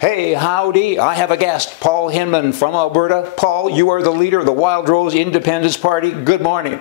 Hey, howdy. I have a guest, Paul Hinman from Alberta. Paul, you are the leader of the WildRose Independence Party. Good morning.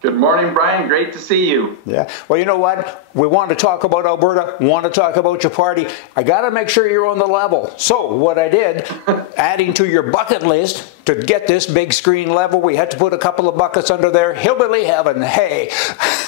Good morning, Brian. Great to see you. Yeah. Well, you know what? We want to talk about Alberta, want to talk about your party. I got to make sure you're on the level. So what I did, adding to your bucket list to get this big screen level, we had to put a couple of buckets under there. Hillbilly heaven, hey.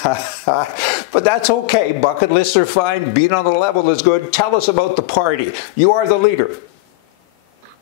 But that's okay. Bucket lists are fine. Being on the level is good. Tell us about the party. You are the leader.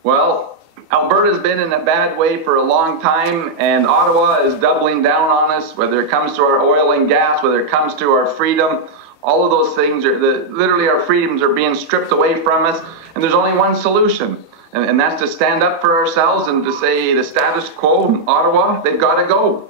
Well, Alberta's been in a bad way for a long time, and Ottawa is doubling down on us, whether it comes to our oil and gas, whether it comes to our freedom. All of those things, literally our freedoms are being stripped away from us, and there's only one solution, and that's to stand up for ourselves and to say the status quo in Ottawa, they've got to go.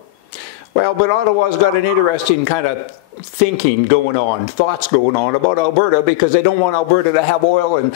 Well, but Ottawa's got an interesting kind of thinking going on, thoughts going on about Alberta, because they don't want Alberta to have oil,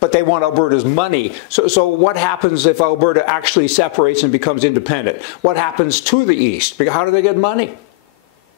but they want Alberta's money. So what happens if Alberta actually separates and becomes independent? What happens to the East? How do they get money?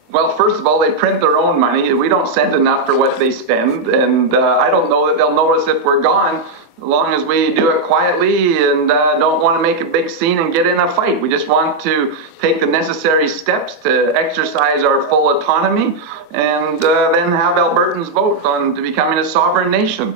Well, first of all, they print their own money. We don't send enough for what they spend, and I don't know that they'll notice if we're gone, as long as we do it quietly and don't want to make a big scene and get in a fight. We just want to take the necessary steps to exercise our full autonomy and then have Albertans vote on to becoming a sovereign nation.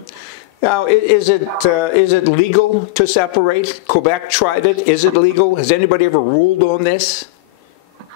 Now, is it legal to separate? Quebec tried it. Is it legal? Has anybody ever ruled on this?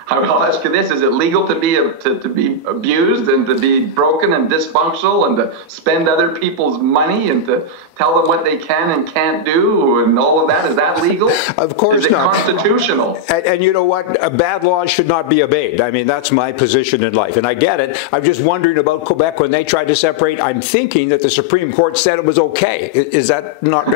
I'll ask you this: is it legal to be abused and to be broken and dysfunctional and to spend other people's money and to tell them what they can and can't do and all of that? Is that legal? Of course not. Is it constitutional? And you know what? Bad laws should not be obeyed. I mean, that's my position in life, and I get it. I'm just wondering about Quebec when they tried to separate. I'm thinking that the Supreme Court said it was okay. Is that not?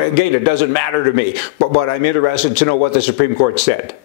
Again, it doesn't matter to me, but I'm interested to know what the Supreme Court said.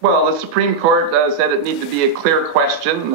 Well, the Supreme Court said it needed to be a clear question,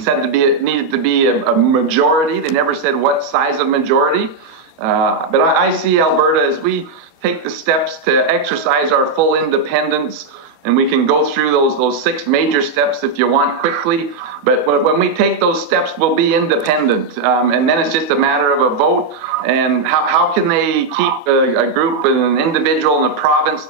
said it needed to be a majority. They never said what size of majority. But I see Alberta as we take the steps to exercise our full independence, and we can go through those 6 major steps if you want quickly. But when we take those steps, we'll be independent. And then it's just a matter of a vote. And how can they keep a group and an individual in a province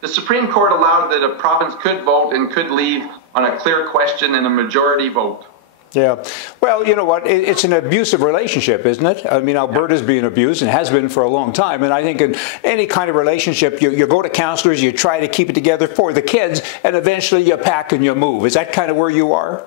the Supreme Court allowed that a province could vote and could leave on a clear question and a majority vote. Yeah. Well, you know what? It's an abusive relationship, isn't it? I mean, Alberta's being abused and has been for a long time. And I think in any kind of relationship, you go to counselors, you try to keep it together for the kids, and eventually you pack and you move. Is that kind of where you are?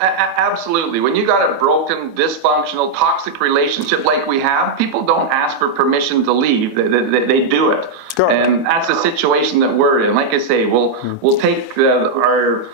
Absolutely. When you got a broken, dysfunctional, toxic relationship like we have, people don't ask for permission to leave. They do it. Sure. And that's the situation that we're in. Like I say, we'll take our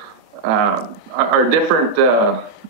different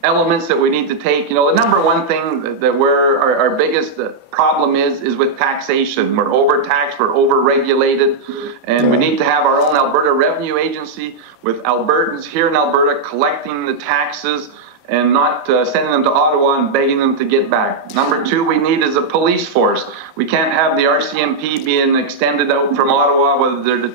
elements that we need to take. You know, the number one thing that our biggest problem is with taxation. We're overtaxed, we're overregulated, and we need to have our own Alberta Revenue Agency with Albertans here in Alberta collecting the taxes and not sending them to Ottawa and begging them to get back. Number 2 we need is a police force. We can't have the RCMP being extended out from Ottawa, whether they're to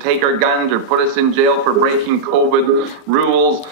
take our guns or put us in jail for breaking COVID rules.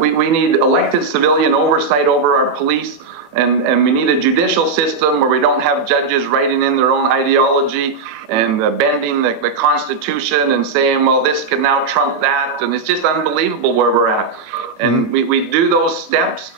We need elected civilian oversight over our police, and we need a judicial system where we don't have judges writing in their own ideology and bending the Constitution and saying, well, this can now trump that, and it's just unbelievable where we're at. And we do those steps,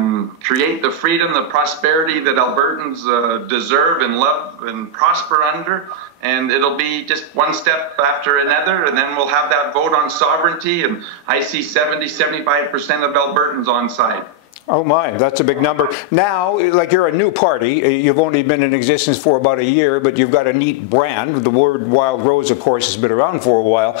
create the freedom, the prosperity that Albertans deserve and love and prosper under, and it'll be just one step after another, and then we'll have that vote on sovereignty, and I see 70–75% of Albertans on side. Oh my, that's a big number. Now, like, you're a new party. You've only been in existence for about a year, but you've got a neat brand. The word WildRose, of course, has been around for a while.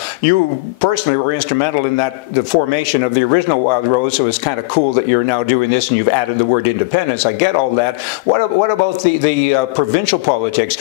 You personally were instrumental in the formation of the original WildRose, so it's kind of cool that you're now doing this and you've added the word independence. I get all that. What about the provincial politics?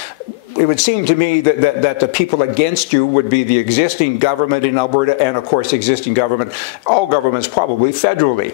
It would seem to me that the people against you would be the existing government in Alberta and, of course, existing government, all governments probably federally.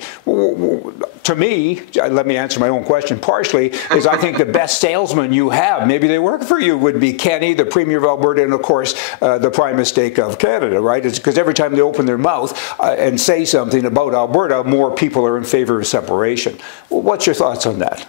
To me, let me answer my own question partially, is I think the best salesman you have, maybe they work for you, would be Kenny, the Premier of Alberta, and, of course, the Prime Minister of Canada, right? It's because every time they open their mouth and say something about Alberta, more people are in favor of separation. What's your thoughts on that?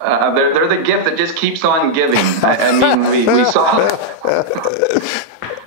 They're the gift that just keeps on giving. I mean, we saw,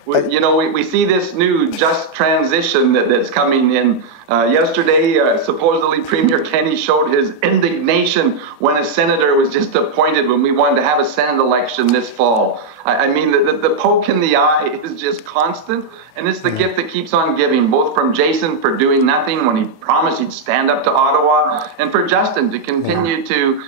we see this new just transition that's coming in. Yesterday, supposedly Premier Kenney showed his indignation when a senator was just appointed when we wanted to have a Senate election this fall. I mean, the poke in the eye is just constant, and it's the gift that keeps on giving, both from Jason for doing nothing when he promised he'd stand up to Ottawa, and for Justin to continue to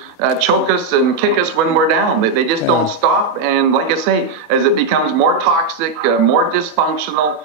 choke us and kick us when we're down. They just don't stop, and like I say, as it becomes more toxic, more dysfunctional,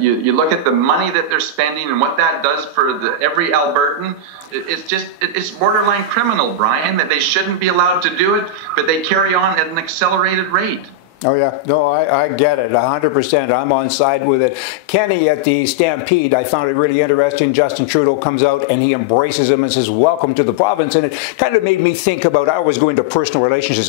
you look at the money that they're spending and what that does for every Albertan. It's borderline criminal, Brian, that they shouldn't be allowed to do it, but they carry on at an accelerated rate. Oh, yeah. No, I get it. 100%. I'm on side with it. Kenney at the Stampede, I found it really interesting. Justin Trudeau comes out and he embraces him and says, welcome to the province. And it kind of made me think about, I always go into personal relationships.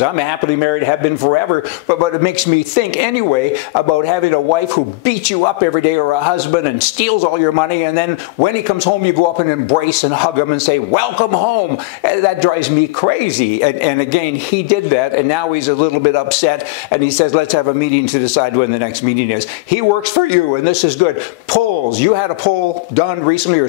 I'm happily married, have been forever. But it makes me think anyway about having a wife who beats you up every day, or a husband and steals all your money. And then when he comes home, you go up and embrace and hug him and say, welcome home. And that drives me crazy. And again, he did that. And now he's a little bit upset. And he says, let's have a meeting to decide when the next meeting is. He works for you, and this is good. Polls. You had a poll done recently, or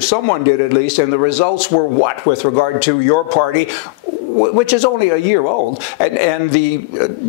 someone did at least, and the results were what with regard to your party, which is only a year old, and the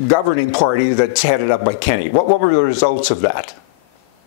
governing party that's headed up by Kenney. What were the results of that?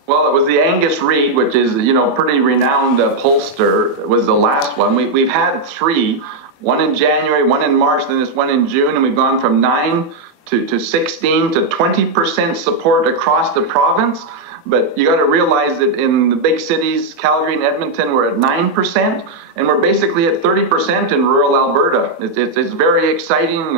Well, it was the Angus Reid, which is, pretty renowned pollster, was the last one. We've had three, one in January, one in March, then this one in June, and we've gone from 9 to 16 to 20% support across the province. But you got to realize that in the big cities, Calgary and Edmonton, we're at 9%, and we're basically at 30% in rural Alberta. It's very exciting,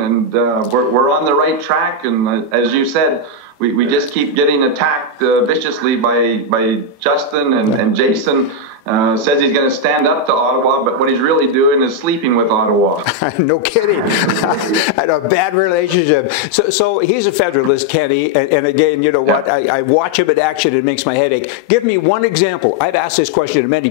and we're on the right track. And as you said, we just keep getting attacked viciously by Justin and Jason. Says he's going to stand up to Ottawa, but what he's really doing is sleeping with Ottawa. No kidding. And a bad relationship. So he's a Federalist, Kenney, and again, you know what? I watch him in action, it makes my head ache. Give me one example. I've asked this question to many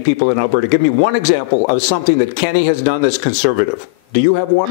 people in Alberta. Give me one example of something that Kenney has done that's conservative. Do you have one?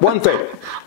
One thing.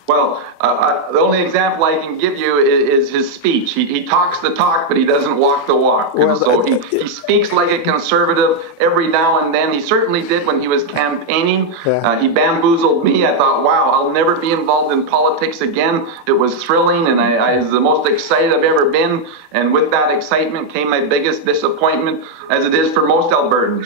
Well, the only example I can give you is his speech. He talks the talk, but he doesn't walk the walk. Well, so he speaks like a conservative every now and then. He certainly did when he was campaigning. He bamboozled me. I thought, wow, I'll never be involved in politics again. It was thrilling, and I was the most excited I've ever been. And with that excitement came my biggest disappointment, as it is for most Albertans.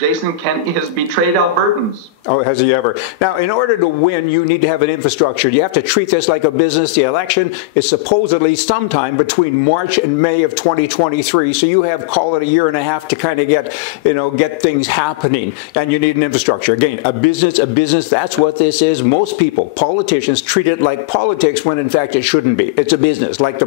Jason Kenney has betrayed Albertans. Oh, has he ever? Now, in order to win, you need to have an infrastructure. You have to treat this like a business. The election is supposedly sometime between March and May of 2023. So you have, call it a year and a half to kind of get things happening. And you need an infrastructure. Again, a business, that's what this is. Most people, politicians, treat it like politics when in fact it shouldn't be. It's a business, like the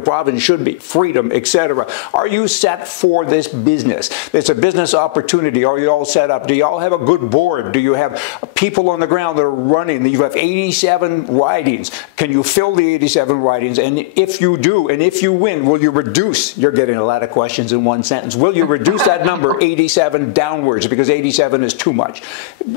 province should be, freedom, etc. Are you set for this business? It's a business opportunity. Are you all set up? Do you all have a good board? Do you have people on the ground that are running? You have 87 ridings. Can you fill the 87 ridings? And if you do, and if you win, will you reduce? You're getting a lot of questions in one sentence. Will you reduce that number 87 downwards, because 87 is too much?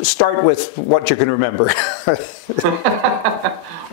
Start with what you can remember.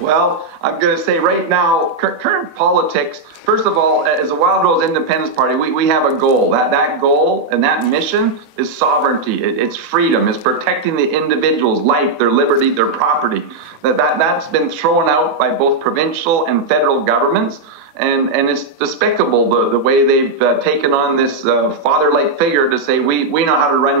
Well, I'm going to say right now, current politics, first of all, as a WildRose Independence Party, we have a goal. That goal and that mission is sovereignty. It's freedom. It's protecting the individual's life, their liberty, their property. That's been thrown out by both provincial and federal governments. And it's despicable the way they've taken on this father-like figure to say, we know how to run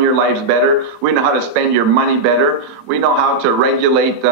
your lives better. We know how to spend your money better. We know how to regulate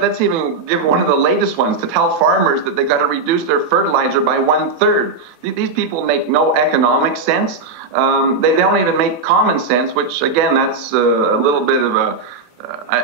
let's even give one of the latest ones, to tell farmers that they've got to reduce their fertilizer by 1/3. These people make no economic sense. They don't even make common sense, which, again, that's a little bit of a...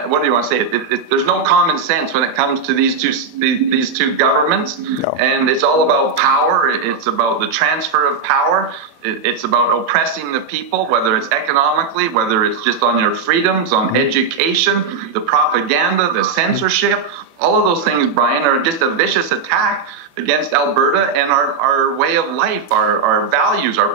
what do you want to say? There's no common sense when it comes to these two governments. No. And it's all about power. It's about the transfer of power. It's about oppressing the people, whether it's economically, whether it's just on your freedoms, on education, the propaganda, the censorship. All of those things, Brian, are just a vicious attack against Alberta and our way of life, our values, our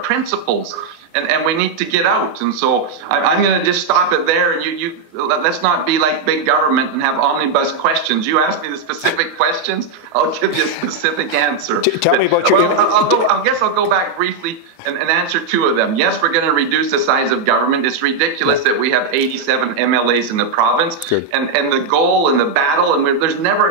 principles. and we need to get out. And so I'm going to just stop it there. And let's not be like big government and have omnibus questions. You ask me the specific questions, I'll give you a specific answer. Tell me about your... I guess I'll go back briefly and answer two of them. Yes, we're going to reduce the size of government. It's ridiculous that we have 87 MLAs in the province. Good. And the goal and the battle, and there's never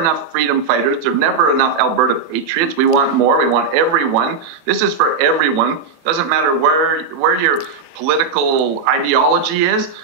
enough freedom fighters. There's never enough Alberta patriots. We want more. We want everyone. This is for everyone. Doesn't matter where your political ideology is.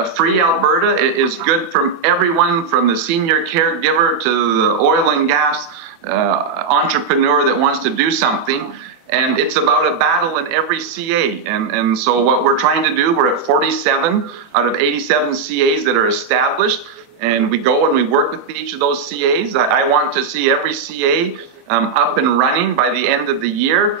Free Alberta is good from everyone, from the senior caregiver to the oil and gas entrepreneur that wants to do something. And it's about a battle in every CA. And so what we're trying to do, we're at 47 out of 87 CAs that are established. And we go and we work with each of those CAs. I want to see every CA up and running by the end of the year.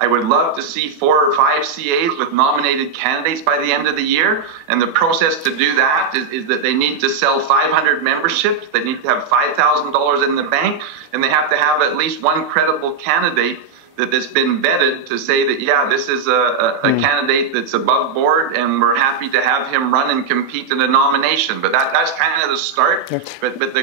I would love to see 4 or 5 CAs with nominated candidates by the end of the year. And the process to do that is that they need to sell 500 memberships. They need to have $5,000 in the bank. And they have to have at least one credible candidate that's been vetted to say that, yeah, this is a candidate that's above board, and we're happy to have him run and compete in a nomination. But that's kind of the start. Yeah. But the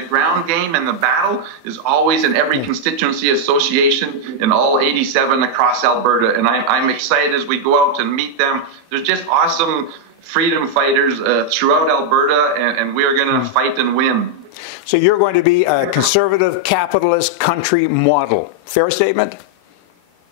ground game and the battle is always in every constituency association in all 87 across Alberta. And I'm excited as we go out and meet them. There's just awesome freedom fighters throughout Alberta, and we are going to fight and win. So you're going to be a conservative, capitalist country model. Fair statement?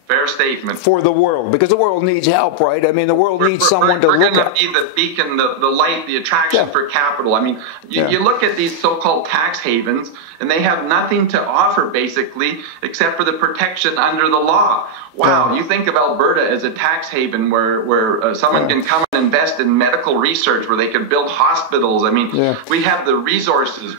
Fair statement. For the world, because the world needs help, right? I mean, the world needs someone to look at. We're going to be the beacon, the light, the attraction for capital. I mean, you look at these so-called tax havens, and they have nothing to offer, basically, except for the protection under the law. Wow, you think of Alberta as a tax haven where someone can come and invest in medical research, where they can build hospitals. I mean, we have the resources,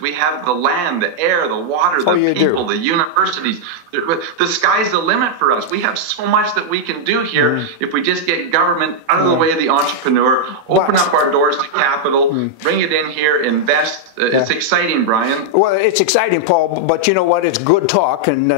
we have the land, the air, the water, the people, the universities. The sky's the limit for us. We have so much that we can do here if we just get government out of the way of the entrepreneur, open up our doors to capital, bring it in here, invest. It's exciting, Brian. Well, it's exciting, Paul, but you know what? It's good talk, and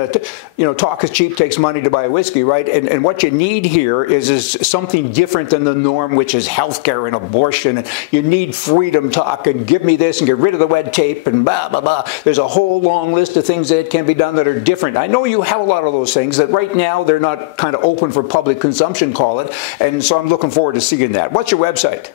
you know, talk is cheap, takes money to buy whiskey, right? And what you need here is something different than the norm, which is healthcare and abortion. And you need freedom talk and give me this and get rid of the red tape and blah, blah, blah. There's a whole long list of things that can be done that are different. I know you have a lot of those things that right now they're not kind of open for public consumption, call it. And so I'm looking forward to seeing that. What's your website?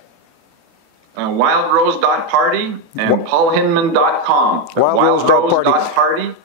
WildRose.party and paulhinman.com. WildRose.party.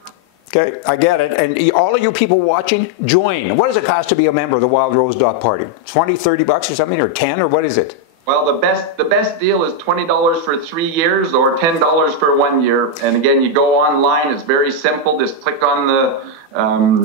Okay, I get it. And all of you people watching, join. What does it cost to be a member of the WildRose.party? 20, 30 bucks or something, or 10, or what is it? Well, the best deal is $20 for 3 years or $10 for 1 year. And again, you go online. It's very simple. Just click on the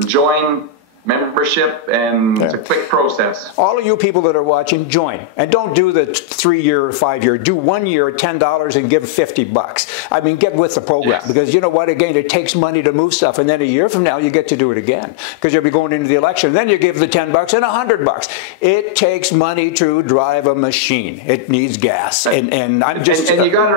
join membership, and it's a quick process. All of you people that are watching, join. And don't do the 3 year or 5 year. Do 1 year at $10 and give 50 bucks. I mean, get with the program. Because you know what? Again, it takes money to move stuff. And then a year from now, you get to do it again. Because you'll be going into the election. Then you give the 10 bucks and 100 bucks. It takes money to drive a machine. It needs gas. And I'm just... And you got to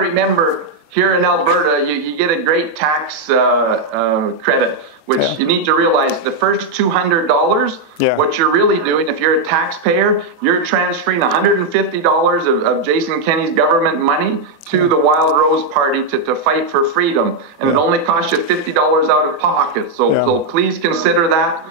remember, here in Alberta, you get a great tax credit, which you need to realize the first $200, what you're really doing, if you're a taxpayer, you're transferring $150 of Jason Kenney's government money to the WildRose Party to fight for freedom. And it only costs you $50 out of pocket. So please consider that.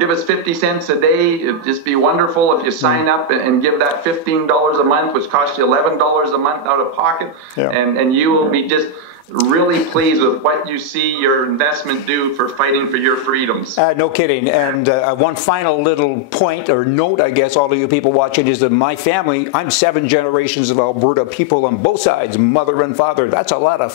Give us 50 cents a day. It'd just be wonderful if you sign up and give that $15 a month, which costs you $11 a month out of pocket. And you will be just really pleased with what you see your investment do for fighting for your freedoms. No kidding. And one final little point or note, I guess, all of you people watching, is that my family, I'm 7 generations of Alberta people on both sides, mother and father. That's a lot of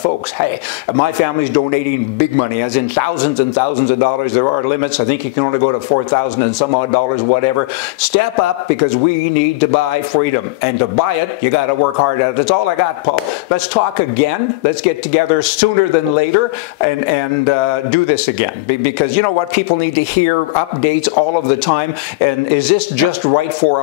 folks. Hey, my family's donating big money, as in thousands and thousands of dollars. There are limits. I think you can only go to $4,000 and some odd dollars, whatever. Step up, because we need to buy freedom. And to buy it, you got to work hard at it. That's all I got, Paul. Let's talk again. Let's get together sooner than later and do this again, because you know what, people need to hear updates all of the time. And is this just right for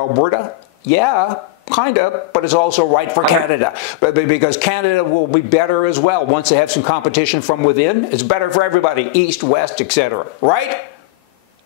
Alberta? Yeah, kind of, but it's also right for Canada, because Canada will be better as well once they have some competition from within. It's better for everybody, east, west, etc. Right?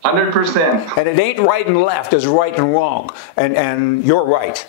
100%. And it ain't right and left, it's right and wrong, and you're right.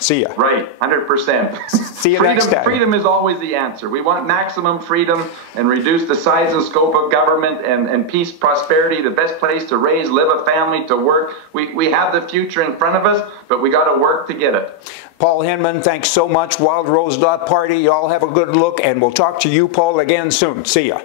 See ya. Right, 100%. See you next time. Freedom is always the answer. We want maximum freedom and reduce the size and scope of government and peace, prosperity, the best place to raise, live a family, to work. We have the future in front of us, but we got to work to get it. Paul Hinman, thanks so much. WildRose.party. You all have a good look, and we'll talk to you, Paul, again soon. See ya.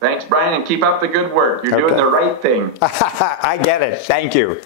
Thanks, Brian, and keep up the good work. You're doing the right thing. I get it. Thank you.